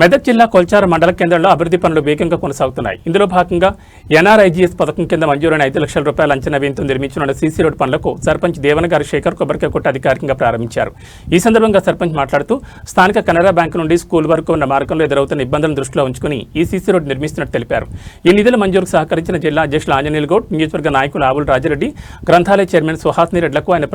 మెదక్ జిల్లా కొల్చారం మండల కేంద్రంలో అభివృద్ధి పనులు వేగంగా కొనసాగుతున్నాయి. ఇందులో భాగంగా ఎన్ఆర్ఐజీఎస్ పథకం కింద మంజూరైన 5 లక్షల రూపాయల అంచనా వ్యయంతో నిర్మించనున్న సీసీ రోడ్ పనులకు సర్పంచ్ దేవన గారి శేఖర్ కొబ్బరికాయ కొట్టి అధికారికంగా ప్రారంభించారు. ఈ సందర్భంగా సర్పంచ్ మాట్లాడుతూ స్థానిక కెనరా బ్యాంకు నుండి స్కూల్ వరకు ఉన్న మార్గంలో ఎదురవుతున్న ఇబ్బందులను దృష్టిలో ఉంచుకుని ఈ సీసీ రోడ్ నిర్మిస్తున్నట్టు తెలిపారు. ఈ నిధుల మంజూరుకు సహకరించిన జిల్లా అధ్యక్షులు ఆంజనేయులు గౌడ్, నియోజకవర్గ నాయకులు ఆవుల రాజరెడ్డి, గ్రంథాలయ చైర్మన్ సుహాస్ని రెడ్లకు ఆయన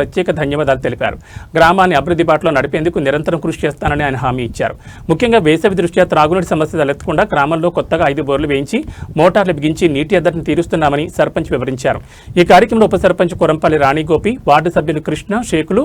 ప్రత్యేక ధన్యవాదాలు తెలిపారు. గ్రామాన్ని అభివృద్ధి బాటలో నడిపేందుకు నిరంతరం కృషి చేస్తానని ఆయన హామీ ఇచ్చారు. ముఖ్యంగా వేసవి దృష్ట్యా త్రాగునీటి సమస్య తలెత్తకుండా గ్రామంలో కొత్తగా 5 బోర్లు వేయించి మోటార్లు బిగించి నీటి ఎద్దడిని తీరుస్తున్నామని సర్పంచ్ వివరించారు. ఈ కార్యక్రమంలో ఉప సర్పంచ్ కొరంపల్లి రాణిగోపి, వార్డు సభ్యులు కృష్ణ, షేకులు,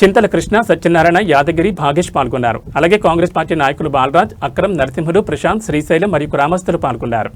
చింతల కృష్ణ, సత్యనారాయణ, యాదగిరి, భాగేష్ పాల్గొన్నారు. అలాగే కాంగ్రెస్ పార్టీ నాయకులు బాలరాజ్, అక్రమ్, నరసింహులు, ప్రశాంత్, శ్రీశైలం మరియు గ్రామస్తులు పాల్గొన్నారు.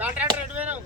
కాంట్రాక్టర్ ఎటు పోయినావు?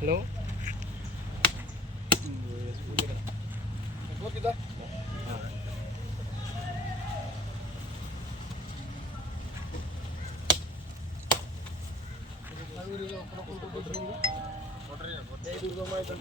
హలో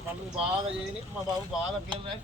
పనులు బాగా చేయని మా బాబు బాగా పేరు రాయి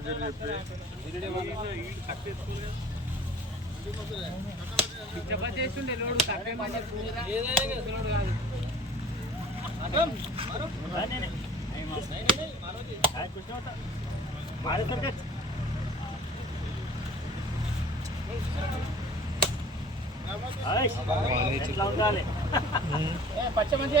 పచ్చమంది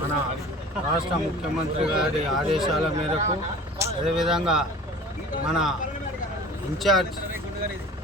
మన రాష్ట్ర ముఖ్యమంత్రి గారి ఆదేశాల మేరకు అదేవిధంగా మన ఇన్ఛార్జ్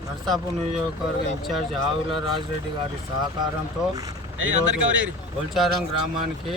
నర్సాపూర్ నియోజకవర్గ ఇన్ఛార్జ్ ఆవుల రాజరెడ్డి గారి సహకారంతో కొల్చారం గ్రామానికి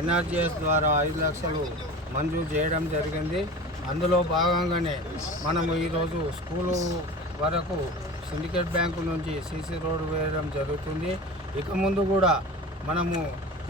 ఎన్ఆర్జీఎస్ ద్వారా 5 లక్షలు మంజూరు చేయడం జరిగింది. అందులో భాగంగానే మనము ఈరోజు స్కూలు వరకు సిండికేట్ బ్యాంకు నుంచి సీసీ రోడ్డు వేయడం జరుగుతుంది. ఇక ముందు కూడా మనము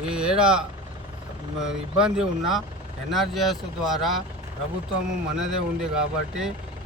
ఈ ఇబ్బంది ఉన్న ఎన్ఆర్జీఎస్ ద్వారా ప్రభుత్వము మనదే ఉంది కాబట్టి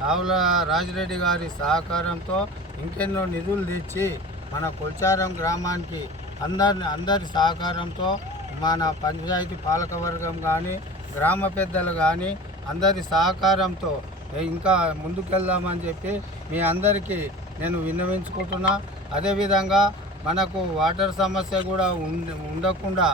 ఆవుల రాజిరెడ్డి గారి సహకారంతో ఇంకెన్నో నిధులు తెచ్చి మన కొల్చారం గ్రామానికి అందరి సహకారంతో మన పంచాయతీ పాలకవర్గం కానీ గ్రామ పెద్దలు కానీ అందరి సహకారంతో ఇంకా ముందుకెళ్దామని చెప్పి మీ అందరికీ నేను విన్నవించుకుంటున్నా. అదేవిధంగా మనకు వాటర్ సమస్య కూడా ఉండకుండా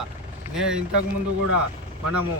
ఇంతకుముందు కూడా మనము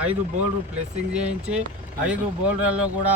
5 బోర్లు ప్లెస్సింగ్ చేయించి 5 బోర్లలో కూడా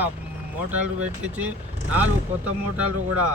మోటార్లు పెట్టించి 4 కొత్త మోటార్లు కూడా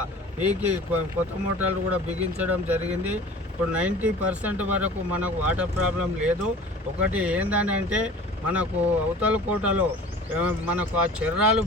కొత్త మోటార్లు కూడా బిగించడం జరిగింది. ఇప్పుడు 90% వరకు మనకు వాటర్ ప్రాబ్లం లేదు. ఒకటి ఏంటంటే మనకు అవతల కోటలో మనకు ఆ చెర్రాలు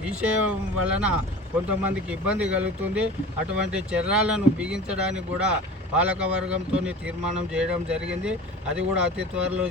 తీసేయడం వలన కొంతమందికి ఇబ్బంది కలుగుతుంది. అటువంటి చర్యలను బిగించడానికి కూడా పాలకవర్గంతో తీర్మానం చేయడం జరిగింది. అది కూడా అతి త్వరలో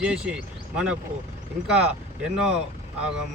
చేసి మనకు ఇంకా ఎన్నో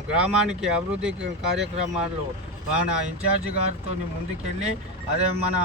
గ్రామానికి అభివృద్ధి కార్యక్రమాలు మన ఇన్ఛార్జి గారితో ముందుకెళ్ళి అదే మన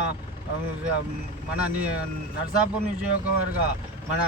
మన నర్సాపూర్ నియోజకవర్గ మన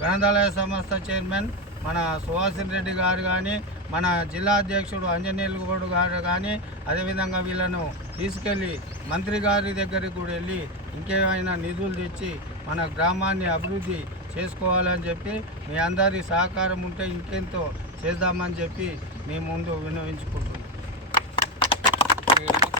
గ్రంథాలయ సంస్థ చైర్మన్ మన సుహాసిన్ రెడ్డి గారు కానీ, మన జిల్లా అధ్యక్షుడు అంజనేయులు గౌడ్ గారు కానీ, అదేవిధంగా వీళ్ళను తీసుకెళ్ళి మంత్రి గారి దగ్గరికి కూడా వెళ్ళి ఇంకేమైనా నిధులు తెచ్చి మన గ్రామాన్ని అభివృద్ధి చేసుకోవాలని చెప్పి మీ అందరి సహకారం ఉంటే ఇంకెంతో చేద్దామని చెప్పి మీ ముందు విన్నవించుకుంటున్నాం.